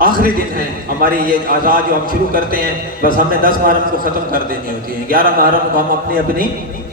آخری دن ہے ہماری یہ آزاد جو ہم شروع کرتے ہیں، بس ہم نے 10 محرم کو ختم کر دینی ہوتی ہیں، 11 محرم کو ہم اپنی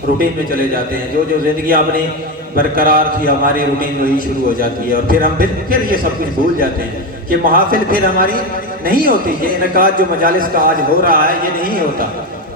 روٹین میں چلے جاتے ہیں، جو زندگی اپنی برقرار تھی ہماری روٹین وہی شروع ہو جاتی ہے، اور پھر ہم پھر یہ سب کچھ بھول جاتے ہیں۔ یہ محافل پھر ہماری نہیں ہوتی، یہ انعقاد جو مجالس کا آج ہو رہا ہے یہ نہیں ہوتا۔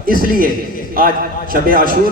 اس لیے آج شب عاشور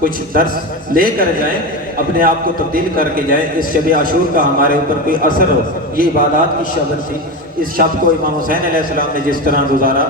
کچھ درس لے کر جائیں، اپنے آپ کو تبدیل کر کے جائیں، اس شب عاشور کا ہمارے اوپر کوئی اثر ہو۔ یہ عبادات کی شب تھی، اس شب کو امام حسین علیہ السلام نے جس طرح گزارا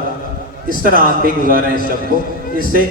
اس طرح ہم بھی گزاریں اس شب کو، اس سے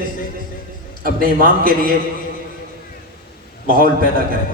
اپنے امام کے لیے ماحول پیدا کریں۔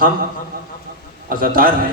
ہم عزادار ہیں۔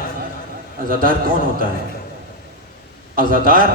عزادار کون ہوتا ہے؟ عزادار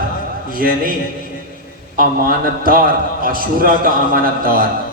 یعنی امانت دار، عاشورہ کا امانت دار۔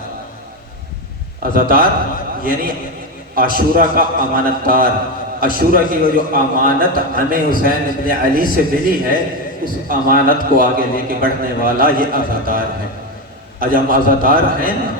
عزادار یعنی عاشورہ کا امانت دار۔ عاشورہ کی وہ جو امانت ہمیں حسین ابن علی سے ملی ہے، اس امانت کو آگے لے کے بڑھنے والا یہ عزادار ہے۔ آج ہم عزادار ہیں نا،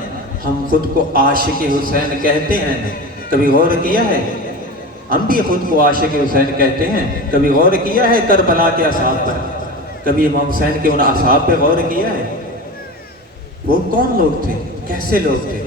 ہم خود کو عاشق حسین کہتے ہیں نا، کبھی غور کیا ہے؟ ہم بھی خود کو عاشق حسین کہتے ہیں، کبھی غور کیا ہے کربلا کے اصحاب پر؟ کبھی امام حسین کے ان اصحاب پہ غور کیا ہے؟ وہ کون لوگ تھے؟ کیسے لوگ تھے؟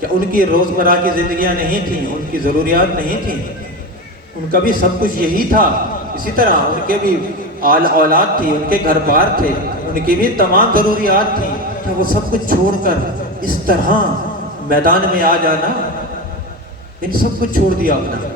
کیا ان کی روزمرہ کی زندگیاں نہیں تھیں؟ ان کی ضروریات نہیں تھیں؟ ان کا بھی سب کچھ یہی تھا۔ اسی طرح ان کے بھی آل اولاد تھی، ان کے گھر بار تھے، ان کی بھی تمام ضروریات تھیں۔ کیا وہ سب کچھ چھوڑ کر اس طرح میدان میں آ جانا؟ ان سب کچھ چھوڑ دیا اپنا،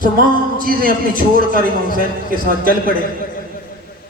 تمام چیزیں اپنی چھوڑ کر امام حسین کے ساتھ چل پڑے۔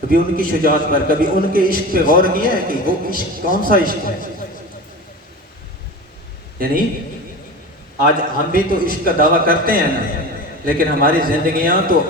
کبھی ان کی شجاعت پر، کبھی ان کے عشق پہ غور کیا ہے کہ وہ عشق کون سا عشق ہے؟ یعنی آج ہم بھی تو عشق کا دعویٰ کرتے ہیں نا، لیکن ہماری زندگیاں تو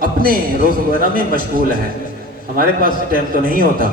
اپنے روزمرہ میں مشغول ہیں، ہمارے پاس ٹائم تو نہیں ہوتا،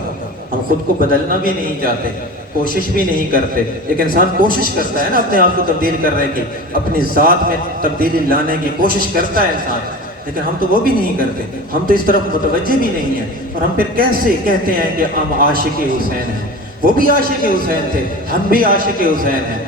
ہم خود کو بدلنا بھی نہیں چاہتے، کوشش بھی نہیں کرتے۔ ایک انسان کوشش کرتا ہے نا اپنے آپ کو تبدیل کرنے کی، اپنی ذات میں تبدیلی لانے کی کوشش کرتا ہے انسان، لیکن ہم تو وہ بھی نہیں کرتے، ہم تو اس طرف متوجہ بھی نہیں ہیں، اور ہم پھر کیسے کہتے ہیں کہ ہم عاشق حسین ہیں؟ وہ بھی عاشق حسین تھے، ہم بھی عاشق حسین ہیں۔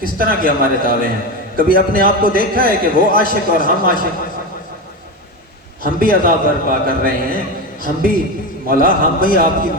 کس طرح کے ہمارے دعوے ہیں؟ کبھی اپنے آپ کو دیکھا ہے کہ وہ عاشق اور ہم عاشق؟ ہم بھی عذاب برپا کر رہے ہیں، ہم بھی مولا، ہم بھی آپ کی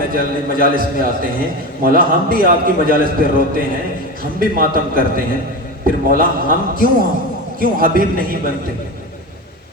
مجالس میں آتے ہیں مولا، ہم بھی آپ کی مجالس پہ روتے ہیں، ہم بھی ماتم کرتے ہیں، پھر مولا ہم کیوں حبیب نہیں بنتے؟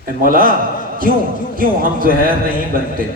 اے مولا کیوں ہم زہیر نہیں بنتے؟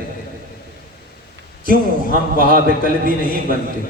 کیوں ہم وہاب قلبی نہیں بنتے؟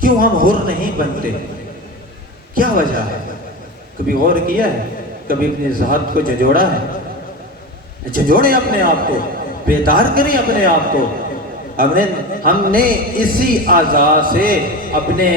کیوں ہم حر نہیں بنتے؟ کیا وجہ ہے؟ کبھی غور کیا ہے؟ کبھی اپنی ذات کو جھنجھوڑا ہے؟ جھنجھوڑیں اپنے آپ کو، بیدار کریں اپنے آپ کو۔ ہم نے اسی اعضاء سے اپنے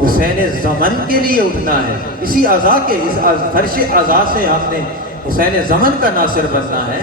حسین زمن کے لیے اٹھنا ہے، اسی اعضاء کے، اس فرش اعضاء سے ہم نے حسین زمن کا ناصر بننا ہے۔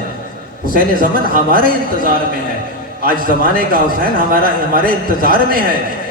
حسین زمن ہمارے انتظار میں ہے، آج زمانے کا حسین ہمارے انتظار میں ہے۔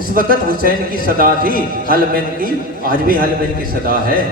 اس وقت حسین کی صدا تھی حل من کی، آج بھی حل من کی صدا ہے۔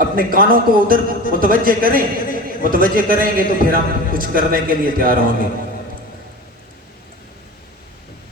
اپنے کانوں کو ادھر متوجہ کریں گے تو پھر ہم کچھ کرنے کے لیے تیار ہوں گے۔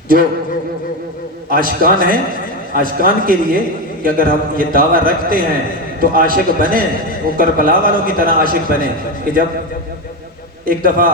جو عاشقان ہیں، عاشقان کے لیے کہ اگر ہم یہ دعویٰ رکھتے ہیں تو عاشق بنے، وہ کربلا والوں کی طرح عاشق بنے کہ جب ایک دفعہ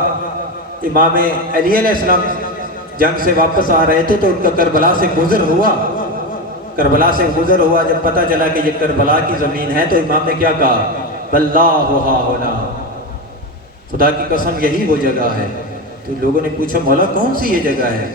امام علی علیہ السلام جنگ سے واپس آ رہے تھے تو ان کا کربلا سے گزر ہوا، جب پتہ چلا کہ یہ کربلا کی زمین ہے تو امام نے کیا کہا؟ واللہ ہا ہونا، خدا کی قسم یہی وہ جگہ ہے۔ تو لوگوں نے پوچھا مولا کون سی یہ جگہ ہے؟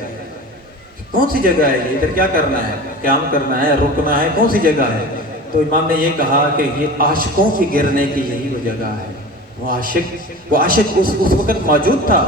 کون سی جگہ ہے یہ؟ ادھر کیا کرنا ہے؟ قیام کرنا ہے؟ رکنا ہے؟ کون سی جگہ ہے؟ تو امام نے یہ کہا کہ یہ عاشقوں کی گرنے کی یہی وہ جگہ ہے۔ وہ عاشق اس وقت موجود تھا،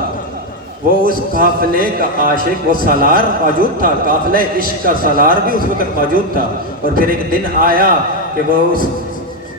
وہ اس قافلے کا عاشق، وہ سالار موجود تھا، قافلہ عشق کا سالار بھی اس وقت موجود تھا۔ اور پھر ایک دن آیا کہ وہ اس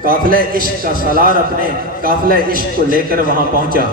قافلہ عشق کا سالار اپنے قافلہ عشق کو لے کر وہاں پہنچا،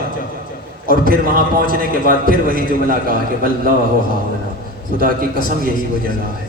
اور پھر وہاں پہنچنے کے بعد پھر وہی جملہ کہا کہ واللہ ہا ہونا، خدا کی قسم یہی وہ جگہ ہے،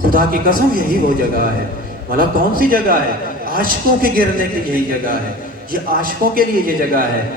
خدا کی قسم یہی وہ جگہ ہے۔ مولا کون سی جگہ ہے؟ عاشقوں کے گرنے کی یہی جگہ ہے، یہ عاشقوں کے لیے یہ جگہ ہے۔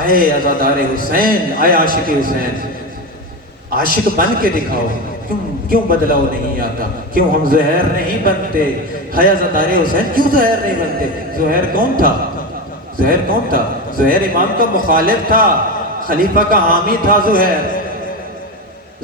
اے عزادار حسین، اے عاشق حسین، عاشق بن کے دکھاؤ۔ کیوں بدلاؤ نہیں آتا؟ کیوں ہم زہیر نہیں بنتے؟ ہے عزادار حسین کیوں زہیر نہیں بنتے؟ زہیر کون تھا؟ زہیر امام کا مخالف تھا، خلیفہ کا حامی تھا زہیر۔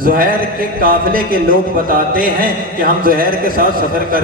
زہیر کے قافلے کے لوگ بتاتے ہیں کہ ہم زہیر کے ساتھ سفر کر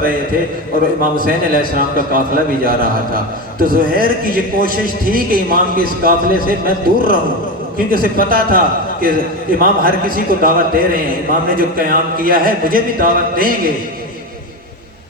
رہے تھے اور امام حسین علیہ السلام کا قافلہ بھی جا رہا تھا۔ تو زہیر کی یہ کوشش تھی کہ امام کے اس قافلے سے میں دور رہوں، کیونکہ اسے پتا تھا کہ امام ہر کسی کو دعوت دے رہے ہیں، امام نے جو قیام کیا ہے مجھے بھی دعوت دیں گے،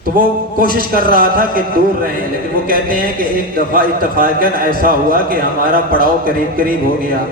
تو وہ کوشش کر رہا تھا کہ دور رہیں۔ لیکن وہ کہتے ہیں کہ ایک دفعہ اتفاقاً ایسا ہوا کہ ہمارا پڑاؤ قریب قریب ہو گیا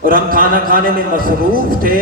اور ہم کھانا کھانے میں مصروف تھے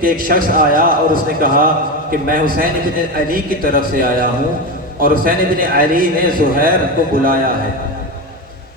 کہ ایک شخص آیا اور اس نے کہا کہ میں حسین ابن علی کی طرف سے آیا ہوں، اور حسین ابن علی نے زہیر کو بلایا ہے۔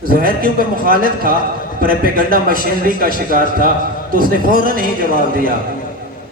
زہیر کے اوپر مخالف تھا، پروپیگنڈا مشینری کا شکار تھا، تو اس نے فوراً ہی جواب دیا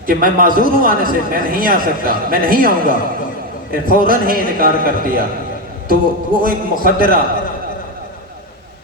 کہ میں معذور ہوں آنے سے، میں نہیں آ سکتا، میں نہیں آؤں گا، فوراً ہی انکار کر دیا۔ تو وہ ایک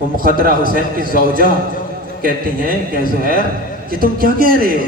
مخدرہ حسین کی زوجہ کہتی ہیں کہ زہیر یہ تم کیا کہہ رہے ہو،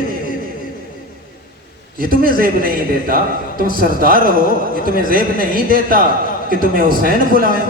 یہ تمہیں زیب نہیں دیتا، تم سردار ہو، یہ تمہیں زیب نہیں دیتا کہ تمہیں حسین بلائے،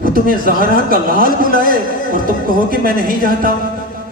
وہ تمہیں زہرا کا لال بلائے اور تم کہو کہ میں نہیں جاتا،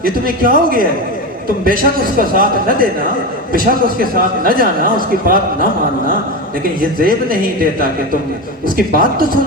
یہ تمہیں کیا ہو گیا ہے؟ تم بے شک اس کا ساتھ نہ دینا، بے شک اس کے ساتھ نہ جانا، اس کی بات نہ ماننا، لیکن یہ زیب نہیں دیتا کہ تم اس کی بات تو سن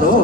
لو۔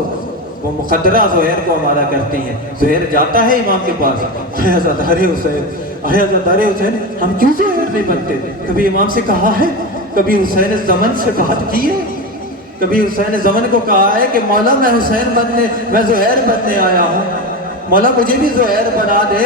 وہ مخدرہ زہیر کو ہمارا کرتی ہیں۔ زہیر جاتا ہے امام کے پاس، اے عزادار حسین، ہم کیوں زہیر نہیں بنتے؟ کبھی امام سے کہا ہے؟ کبھی حسین زمن سے بات کی ہے؟ کبھی حسین زمن کو کہا ہے کہ مولا میں زہیر بننے آیا ہوں، مولا مجھے بھی زہیر بنا دے؟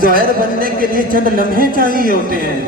زہیر بننے کے لیے چند لمحے چاہیے ہوتے ہیں،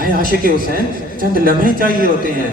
اے عاشق حسین، چند لمحے چاہیے ہوتے ہیں۔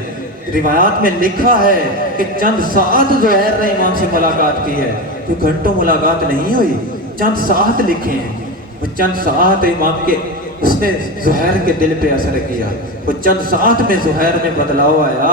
روایات میں لکھا ہے کہ چند ساعت زہیر نے امام سے ملاقات کی ہے، تو گھنٹوں ملاقات نہیں ہوئی، چند ساعت لکھے ہیں۔ وہ چند ساعت امام کے اس نے زہیر کے دل پہ اثر کیا، وہ چند ساعت میں زہیر میں بدلاؤ آیا،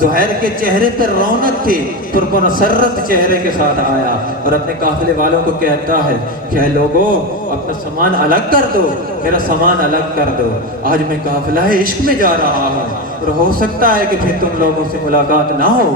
زہیر کے چہرے پر رونق تھی، پرمسرت چہرے کے ساتھ آیا اور اپنے قافلے والوں کو کہتا ہے کہ اے لوگو اپنا سامان الگ کر دو، میرا سامان الگ کر دو، آج میں قافلہ عشق میں جا رہا ہوں اور ہو سکتا ہے کہ پھر تم لوگوں سے ملاقات نہ ہو،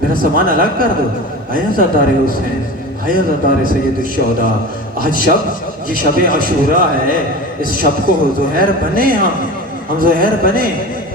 میرا سامان الگ کر دو۔ اے عزادار حسین، اے عزادار سید الشہداء، آج یہ شب عاشوراء ہے، اس شب کو زہیر بنے، ہم زہیر بنے،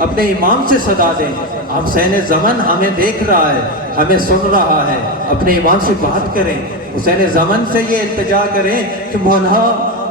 اپنے امام سے صدا دیں۔ حسین زمن ہمیں دیکھ رہا ہے، ہمیں سن رہا ہے، اپنے امام سے بات کریں، حسین زمن سے یہ التجا کریں کہ مولا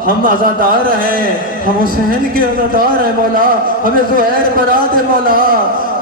ہم عزادار ہیں، ہم حسین کے عزادار ہیں، مولا ہمیں زہیر بنا دے، مولا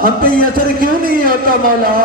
ہم پہ یہ اثر کیوں نہیں ہوتا، مولا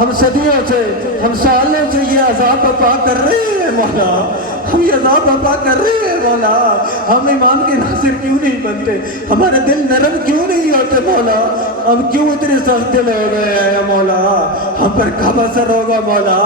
ہم صدیوں سے، ہم سالوں سے یہ عذاب بپا کر رہے ہیں، مولا ہم یہ عذاب بپا کر رہے ہیں، مولا ہم امام کے ناصر کیوں نہیں بنتے، ہمارے دل نرم کیوں نہیں ہوتے، مولا ہم کیوں اتنے سخت دل ہو گئے ہیں، مولا ہم پر کب اثر ہوگا، مولا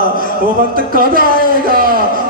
وہ وقت کب آئے گا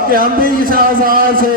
کہ ہم بھی اس عذاب سے،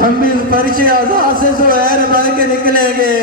ہم بھی اس فرش عذاب سے زہیر بن کے نکلیں گے،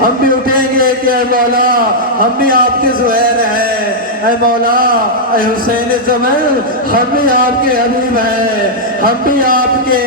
ہم بھی اٹھیں گے کہ اے مولا ہم بھی آپ کے زہیر ہیں، اے مولا اے حسین زمن ہم بھی آپ کے حبیب ہیں، ہم بھی آپ کے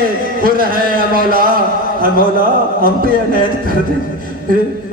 حر ہیں، اے مولا ہم پہ عنایت کر دیں۔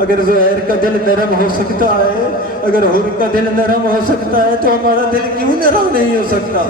اگر زہیر کا دل نرم ہو سکتا ہے، اگر حر کا دل نرم ہو سکتا ہے تو ہمارا دل کیوں نرم نہیں ہو سکتا؟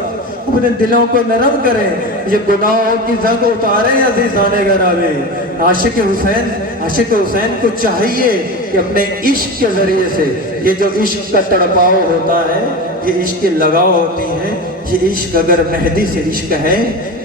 اپنے دلوں کو نرم کریں، یہ گناہوں کی زنگ اتاریں عزیزان گرامی۔ عاشق حسین کو چاہیے کہ اپنے عشق کے ذریعے سے، یہ جو عشق کا تڑپاؤ ہوتا ہے، یہ عشق کی لگاؤ ہوتی ہے، یہ عشق اگر مہدی سے عشق ہے،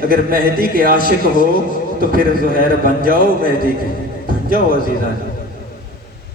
اگر مہدی کے عاشق ہو تو پھر زہیر بن جاؤ، مہدی کے بن جاؤ عزیزان۔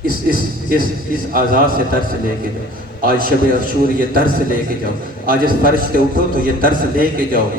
اس آزاد سے درس لے کے جاؤ، آج شب عاشور یہ درس لے کے جاؤ، آج اس فرش سے اٹھو تو یہ درس لے کے جاؤ،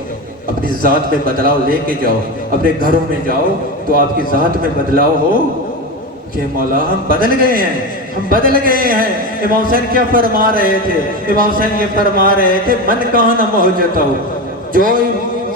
اپنی ذات میں بدلاؤ لے کے جاؤ، اپنے گھروں میں جاؤ تو آپ کی ذات میں بدلاؤ ہو کہ مولا ہم بدل گئے ہیں۔ امام حسین کیا فرما رہے تھے؟ امام حسین یہ فرما رہے تھے من کان موجتا ہو، جو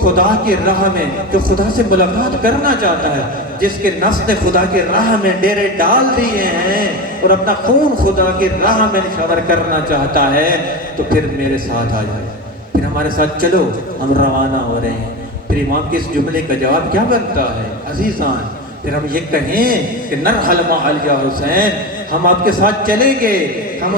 خدا کی راہ میں، جو خدا سے ملاقات کرنا چاہتا ہے، جس کے نفس نے خدا کی راہ میں ڈیرے ڈال دیے ہیں اور اپنا خون خدا کی راہ میں نشاور کرنا چاہتا ہے، تو پھر میرے ساتھ آ جائے، پھر ہمارے ساتھ چلو، ہم روانہ ہو رہے ہیں۔ پھر امام کے اس جملے کا جواب کیا بنتا ہے عزیزان؟ پھر ہم یہ کہیں کہ نرحل معل یا حسین، ہم آپ کے ساتھ چلیں گے، ہم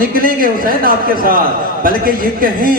نکلیں گے حسین آپ کے ساتھ، بلکہ یہ کہیں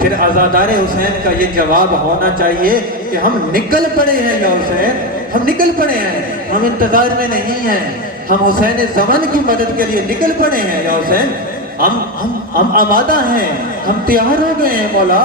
پھر عزادار حسین کا یہ جواب ہونا چاہیے کہ ہم نکل پڑے ہیں یا حسین، ہم نکل پڑے ہیں، ہم انتظار میں نہیں ہیں، ہم حسین زمن کی مدد کے لیے نکل پڑے ہیں یا حسین، ہم آمادہ ہیں، ہم تیار ہو گئے ہیں مولا،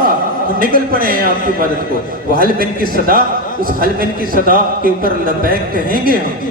ہم نکل پڑے ہیں آپ کی مدد کو۔ وہ حل بن کی صدا، اس حل بن کی صدا کے اوپر لبیک کہیں گے ہم،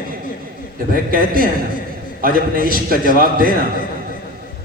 لبیک کہتے ہیں نا۔ آج اپنے عشق کا جواب دینا،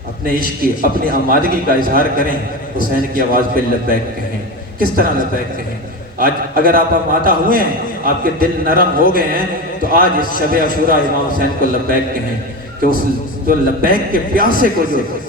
اپنے عشق کی، اپنی آمادگی کا اظہار کریں، حسین کی آواز پہ لبیک کہیں۔ کس طرح لبیک کہیں؟ آج اگر آپ آمادہ ہوئے ہیں، آپ کے دل نرم ہو گئے ہیں، تو آج اس شب عاشوراء امام حسین کو لبیک کہیں کہ اس جو لبیک کے پیاسے کو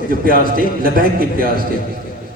جو پیاس تھی، لبیک کی پیاس تھی،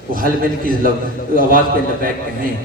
وہ حل من کی آواز پہ لبیک کہیں۔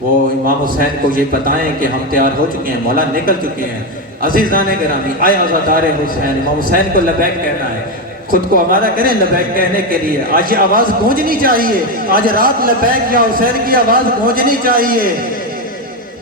وہ امام حسین کو یہ بتائیں کہ ہم تیار ہو چکے ہیں، مولا نکل چکے ہیں۔ عزیزان گرامی، آئے عزادار حسین، امام حسین کو لبیک کہنا ہے، خود کو آمادہ کریں لبیک کہنے کے لیے۔ آج یہ آواز گونجنی چاہیے، آج رات لبیک یا حسین کی آواز گونجنی چاہیے۔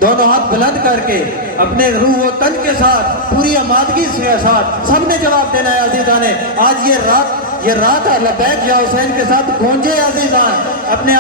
دونوں ہاتھ بلند کر کے اپنے روح و تن کے ساتھ، پوری آمادگی کے ساتھ سب نے جواب دینا ہے عزیزان۔ آج یہ رات لبیک یا حسین کے ساتھ گونجے عزیزان، اپنے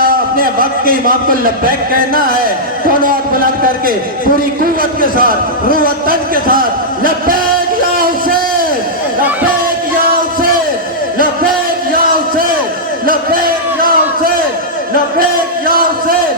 وقت کے امام کو لبیک کہنا ہے، دونوں ہاتھ بلند کر کے پوری قوت کے ساتھ، روح و تن کے ساتھ، لبیک یا حسین، لبیک یا حسین، لبیک یا حسین، لبیک یا حسین، لبیک یا حسین،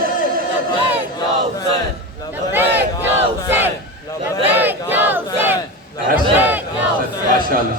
لبیک یا حسین، لبیک یا حسین، لبیک یا حسین، لبیک یا حسین۔ ماشاءاللہ،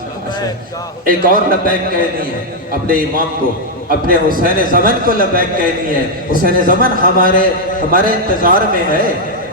ایک اور لبیک کہنی ہے اپنے امام کو، اپنے حسین زمن کو لبیک کہنی ہے۔ حسین زمن ہمارے انتظار میں ہے،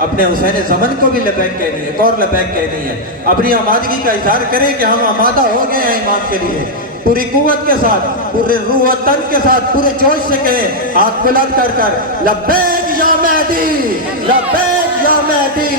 اپنے حسین زمن کو بھی لبیک کہنی ہے، ایک اور لبیک کہنی ہے۔ اپنی آمادگی کا اظہار کریں کہ ہم آمادہ ہو گئے ہیں امام کے لیے، پوری قوت کے ساتھ، پورے روح و تن کے ساتھ، پورے جوش سے کہیں، ہاتھ بلند کر کر، لبیک یا مہدی، لبیک یا مہدی،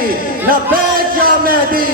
لبیک یا مہدی،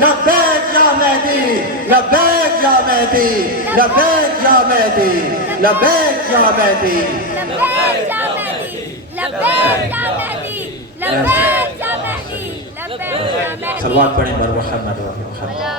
لبیک یا مہدی، لبیک یا مہدی، لبیک یا مہدی، لبیک یا مہدی، لبیک یا مہدی، لبیک یا مہدی، لبیک یا مہدی، لبیک یا مہدی۔ صلوات پڑھیں بر محمد و محمد۔